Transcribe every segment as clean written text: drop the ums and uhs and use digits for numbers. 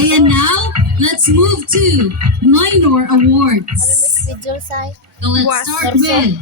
Okay, and now let's move to minor awards. So let's start with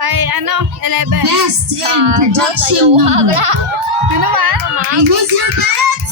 Ay, 11. Best in Production Number. Ano ba? And who's your best?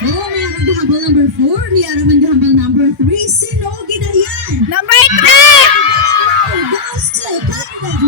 Oh, may habal number 4, may araman habal number 3. Sino ginayan? Number 3! Goes to candidate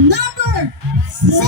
number 4.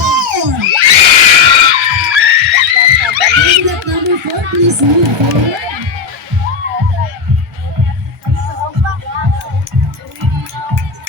Candidate number 4, please move forward.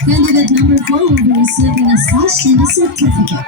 Candidate number 4 will be receiving a sash and a certificate.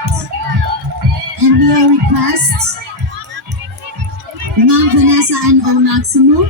And may I request Ma'am Vanessa and O Maximo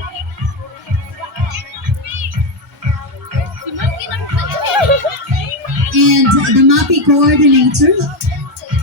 and the MAPI coordinator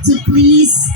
to please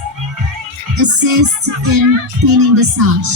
assist in pinning the sash.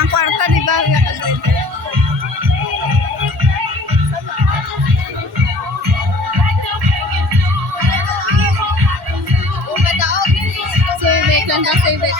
Ang kwarta, di ba? Save lang daw, save it.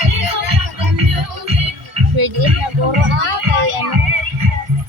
Grade 8 na guro kay ano.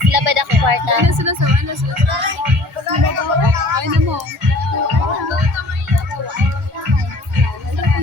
Sila ba ako kwarta? Ano sila sa? Ano mo?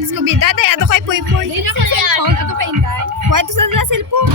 Scooby Dad, ato kay Puy Puy. Hindi na ko cellphone, ato kay Inday. Why to sa cellphone?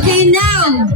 Okay, now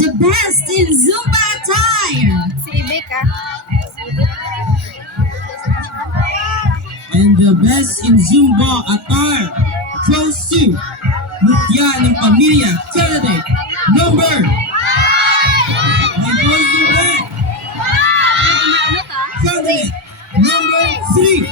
the best in Zumba attire. Si Ibek And the best in Zumba attire goes to Mutya ng Pamilya candidate number. And goes to that candidate number 3.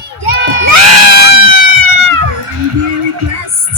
And we request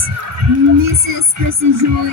Mrs. Chrissy Joy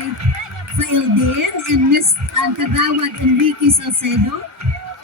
Faildin and Ms. Kagawad Enrique Salcedo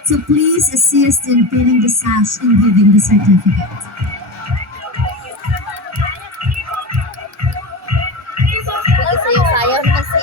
to please assist in pinning the sash and giving the certificate. Sayaw naman si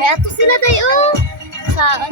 kaya to sila dayo sa ano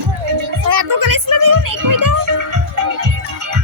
Kaya to galis lang yun, ikaw daw.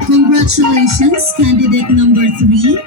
Congratulations, candidate number 3.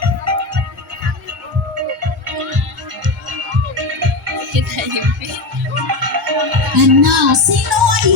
And now, sino ay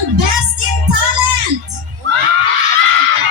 ang best in talent?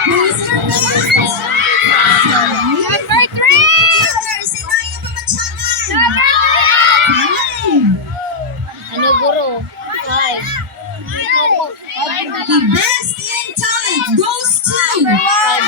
Who's your best? Number 3! Sino ay yung pamatsakan? ano guro? 5. The best in talent goes to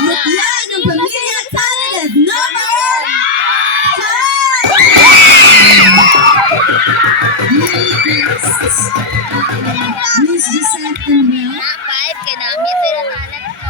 Mutya ng Pamilya candidate number 5. Miss Giselle Tenmel 5 kay namin pero talent ko.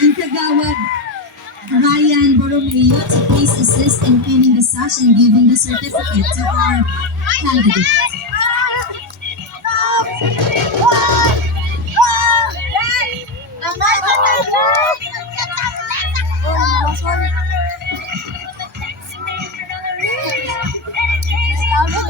and Kagawad Ryan Borromeo to please assist in pinning the sash and giving the certificate to our candidate.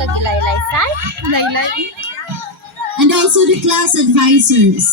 Kagilaylay say? Laylay. And also the class advisors.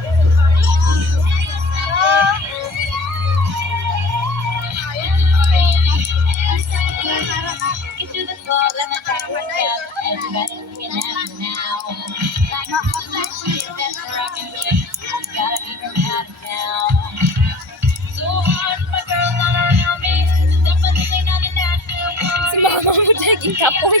Si mama mo naging kapoy.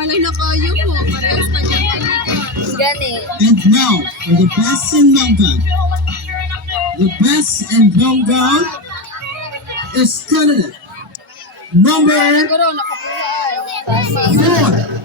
Alay na kayo po. Parehas kanya. Gani. And now, for the best in long gown. The best in long gown is candidate number Siguro, nakapula. 4.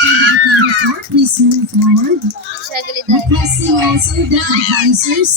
Candidate number 4, please move forward. Siya galiday. Requesting also the advisors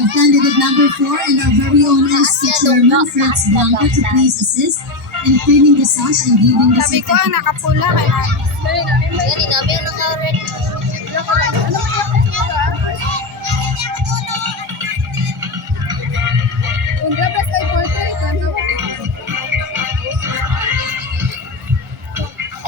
of candidate number 4 and our very own ST Chairman, Fritz Blanco, to please assist in cleaning the sash and giving the Sabi ko, ang certificate. nakapula. Kaya Gani namin yung naka-red. Kung dapat kay portrait,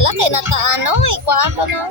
Ala, kay naka-ano, ikuha ko na.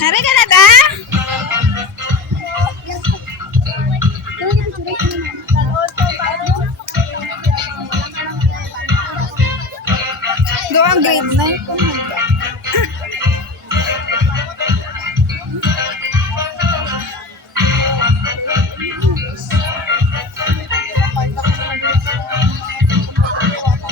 Nari ka na da? Doon ang grade 9.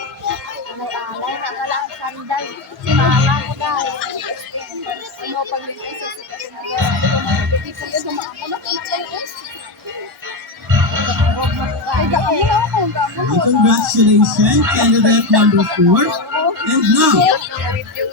Alay na pala ang sandal. Pala ko dahil. Ano pang nito sa Congratulations, candidate number 4. And now,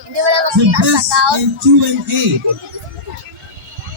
Hindi wala the makita sa best count. in Q&A.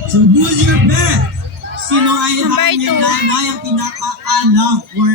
So who's your best? Sino ay hangin na ang pinakaalam or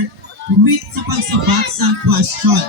weak sa pagsabat sa question?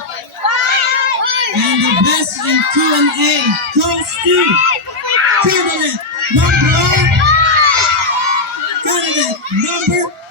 And the best in Q&A goes to candidate number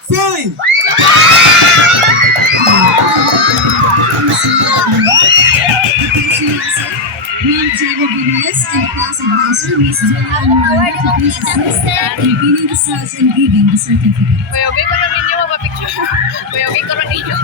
5. Ma'am Diego Venez and class advisor, Ms. Julia Miranda, to please assist in cleaning the sash and giving the certificate. Kuya, okay ko na ninyo, mapapicture. Kuya, okay ko na ninyo.